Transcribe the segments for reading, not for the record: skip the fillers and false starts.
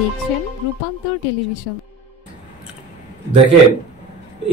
দেখছেন রূপান্তর টেলিভিশন। দেখেন,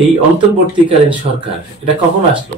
এই অন্তর্বর্তীকালীন সরকার এটা কখন আসলো?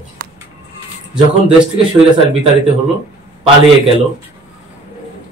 যখন দেশ থেকে স্বৈরাচার বিতাড়িত হলো, পালিয়ে গেল।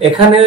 এখানে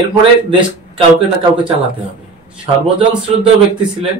এরপরে দেশ কাউকে না কাউকে চালাতে হবে। সর্বজন শ্রদ্ধেয় ব্যক্তি ছিলেন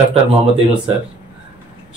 ডক্টর মোহাম্মদ ইউনূস স্যার।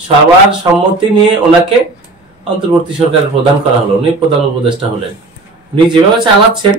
সবার সম্মতি নিয়ে ওনাকে অন্তর্বর্তী সরকারের প্রধান করা হলো। উনি প্রধান উপদেষ্টা হলেন। উনি যেভাবে চালাচ্ছেন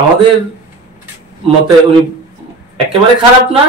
আমাদের মতে উনি একেবারে খারাপ না,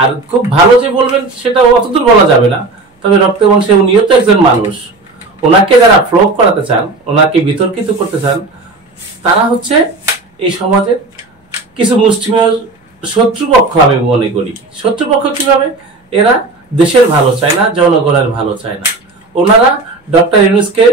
আর খুব ভালো যে বলবেন সেটা অতদূর বলা যাবে না। তবে রক্তে বংশে উনিও তো একজন মানুষ। ওনাকে যারা ফ্লপ করাতে চান, ওনাকে বিতর্কিত করতে চান, তারা হচ্ছে এই সমাজের কিছু মুষ্টিমেয় শত্রুপক্ষ। আমি মনে করি শত্রুপক্ষ কিভাবে? এরা দেশের ভালো চায় না, জনগণের ভালো চায় না। ওনারা ডক্টর ইউনূসকে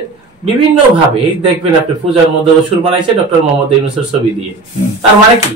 বিভিন্ন ভাবে দেখবেন, আপনি পূজার মধ্যে অসুর বানাইছে ডক্টর মোহাম্মদ ইউনূসের ছবি দিয়ে। তার মানে কি?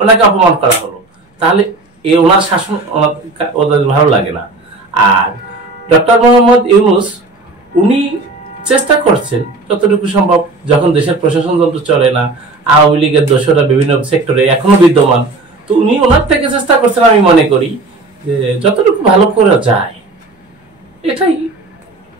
ওনাকে অপমান করা হলো। তাহলে এই ওনার শাসন ওদের ভালো লাগে না। আর ডক্টর মোহাম্মদ ইউনূস উনি চেষ্টা করছেন যতটুকু সম্ভব, যখন দেশের প্রশাসন যন্ত্র চলে না, আওয়ামী লীগের দোষরা বিভিন্ন সেক্টরে এখনো বিদ্যমান, তো উনি ওনার থেকে চেষ্টা করছেন আমি মনে করি যে যতটুকু ভালো করা যায়। এটাই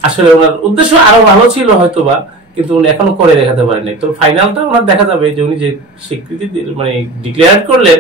আসলে ওনার উদ্দেশ্য। আরো ভালো ছিল হয়তোবা, কিন্তু উনি এখনো করে দেখাতে পারেনি। তো ফাইনালটা ওনার দেখা যাবে যে উনি যে স্বীকৃতি মানে ডিক্লেয়ার করলেন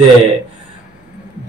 যে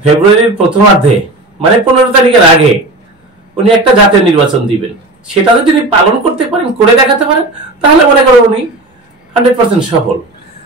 ফেব্রুয়ারির প্রথমার্ধে, মানে 15 তারিখের আগে উনি একটা জাতীয় নির্বাচন দিবেন। সেটা যদি উনি পালন করতে পারেন, করে দেখাতে পারেন, তাহলে মনে করেন উনি 100% সফল।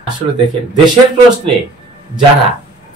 আসলে দেখেন, দেশের প্রশ্নে যারা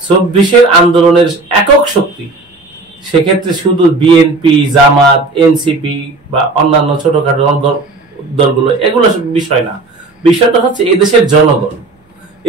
24-এর আন্দোলনের একক শক্তি, সেক্ষেত্রে শুধু বিএনপি, জামাত, এনসিপি বা অন্যান্য ছোটখাটো দলগুলো, এগুলো বিষয় না। বিষয়টা হচ্ছে এদেশের জনগণ।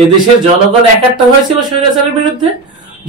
এদেশের জনগণ একটা হয়েছিল স্বৈরাচারের বিরুদ্ধে।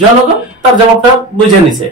জনগণ তার জবাবটা বুঝে নিছে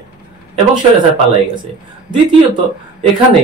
এবং স্বৈরাচার পালাই গেছে। দ্বিতীয়ত, এখানে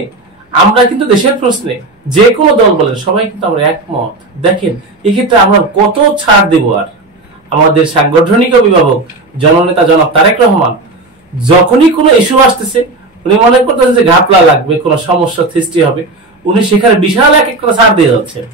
আমরা কিন্তু দেশের প্রশ্নে যে কোনো দল বলেন, সবাই কিন্তু আমরা একমত। দেখেন, এক্ষেত্রে আমরা কত ছাড় দেব। আর আমাদের সাংগঠনিক অভিভাবক জননেতা জনাব তারেক রহমান যখনই কোনো ইস্যু আসতেছে, উনি মনে করতেছেন যে ঘাপলা লাগবে, কোনো সমস্যা সৃষ্টি হবে, উনি সেখানে বিশাল একটা ছাড় দিয়ে যাচ্ছেন।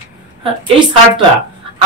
হ্যাঁ, এই ছাড়টা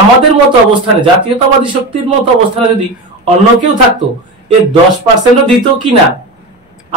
আমাদের মতো অবস্থানে, জাতীয়তাবাদী শক্তির মতো অবস্থানে যদি অন্য কেউ থাকতো, এর 10%ও দিত কিনা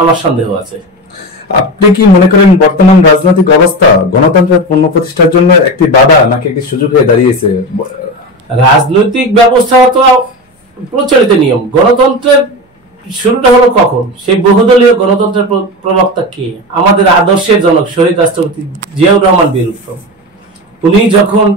আমার সন্দেহ আছে। আপনি কি মনে করেন বর্তমান রাজনৈতিক অবস্থা গণতন্ত্রের পুনঃপ্রতিষ্ঠার জন্য একটি বাধা নাকি একটি সুযোগ হয়ে দাঁড়িয়েছে? রাজনৈতিক ব্যবস্থা তো প্রচলিত নিয়ম। গণতন্ত্রের শুরুটা হলো কখন? সেই বহুদলীয় গণতন্ত্রের প্রবক্তা কে? আমাদের আদর্শের জনক শহীদ রাষ্ট্রপতি জিয়াউর রহমান বীর উত্তম। উনি যখন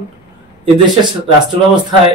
এদেশের রাষ্ট্র ব্যবস্থায়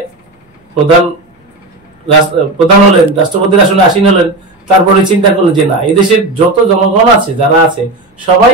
প্রধান হলেন, রাষ্ট্রপতির আসনে আসীন হলেন, তারপরে চিন্তা করলেন যে না, এদেশের যত জনগণ আছে, যারা আছে, সবাই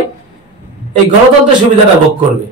এই গণতন্ত্রের সুবিধাটা ভোগ করবে,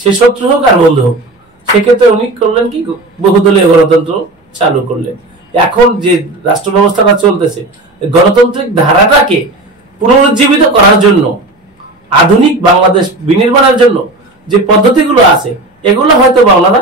সে শত্রু হোক আর বন্ধু হোক। সেক্ষেত্রে উনি করলেন কি, বহুদলীয় গণতন্ত্র চালু করলেন। এখন যে রাষ্ট্র ব্যবস্থাটা চলতেছে, গণতান্ত্রিক ধারাটাকে পুনরুজ্জীবিত করার জন্য, আধুনিক বাংলাদেশ বিনির্মাণের জন্য যে পদ্ধতিগুলো আছে, এগুলো হয়তো ওনারা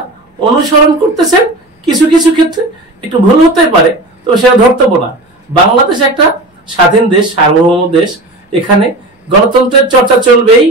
অনুসরণ করতেছেন। কিছু কিছু ক্ষেত্রে একটু ভুল হতে পারে, তো সেটা ধরতেব না। বাংলাদেশ একটা স্বাধীন দেশ, সার্বভৌম দেশ। এখানে গণতন্ত্রের চর্চা চলবেই,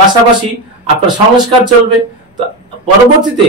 পাশাপাশি আপনার সংস্কার চলবে। তো পরবর্তীতে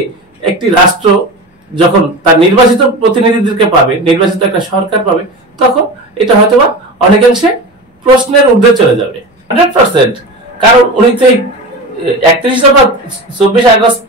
একটি রাষ্ট্র যখন তার নির্বাচিত প্রতিনিধিদেরকে পাবে, নির্বাচিত একটা সরকার পাবে, তখন এটা হয়তোবা অনেকাংশে প্রশ্নের ঊর্ধ্বে চলে যাবে 100%। কারণ উনি তো 31 দফা 24 আগস্ট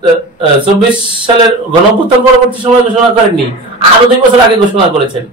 24 সালের গণঅভ্যুত্থান পরবর্তী সময় ঘোষণা করেননি, আরো 2 বছর আগে ঘোষণা করেছেন।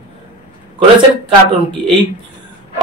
কারণ কি, এই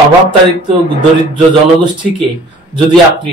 অভাবতাড়িত দরিদ্র জনগোষ্ঠীকে যদি আপনি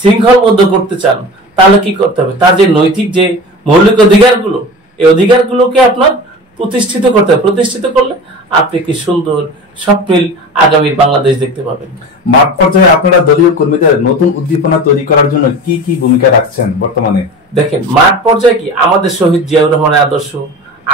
শৃঙ্খলবদ্ধ করতে চান, তাহলে কি করতে হবে? তার যে নৈতিক যে মৌলিক অধিকারগুলো, এই অধিকারগুলোকে আপনার প্রতিষ্ঠিত করতে হবে। প্রতিষ্ঠিত করলে আপনি কি সুন্দর স্বপ্নিল আগামীর বাংলাদেশ দেখতে পাবেন। মাঠ পর্যায়ে আপনারা দলীয় কর্মীদের নতুন উদ্দীপনা তৈরি করার জন্য কি কি ভূমিকা রাখছেন বর্তমানে? দেখেন, মাঠ পর্যায়ে কি আমাদের শহীদ জিয়াউর রহমানের আদর্শ,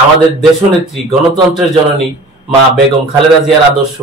আমাদের দেশনেত্রী গণতন্ত্রের জননী মা বেগম খালেদা জিয়ার আদর্শ,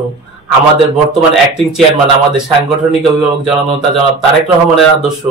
আমাদের বর্তমান অ্যাক্টিং চেয়ারম্যান, আমাদের সাংগঠনিক অভিভাবক জননেতা জনাব তারেক রহমানের আদর্শ,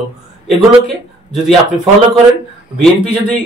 এগুলোকে যদি আপনি ফলো করেন, বিএনপি যদি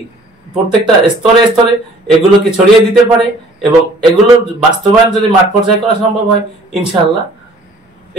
প্রত্যেকটা স্তরে স্তরে এগুলোকে ছড়িয়ে দিতে পারে এবং এগুলোর বাস্তবায়ন যদি মাঠ পর্যায়ে করা সম্ভব হয়, ইনশাআল্লাহ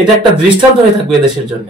এটা একটা দৃষ্টান্ত হয়ে থাকবে দেশের জন্য।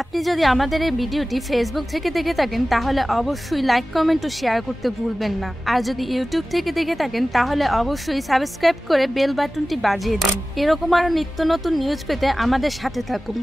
আপনি যদি আমাদের এই ভিডিওটি ফেসবুক থেকে দেখে থাকেন তাহলে অবশ্যই লাইক, কমেন্ট ও শেয়ার করতে ভুলবেন না। আর যদি ইউটিউব থেকে দেখে থাকেন তাহলে অবশ্যই সাবস্ক্রাইব করে বেল বাটনটি বাজিয়ে দিন। এরকম আরো নিত্য নতুন নিউজ পেতে আমাদের সাথে থাকুন।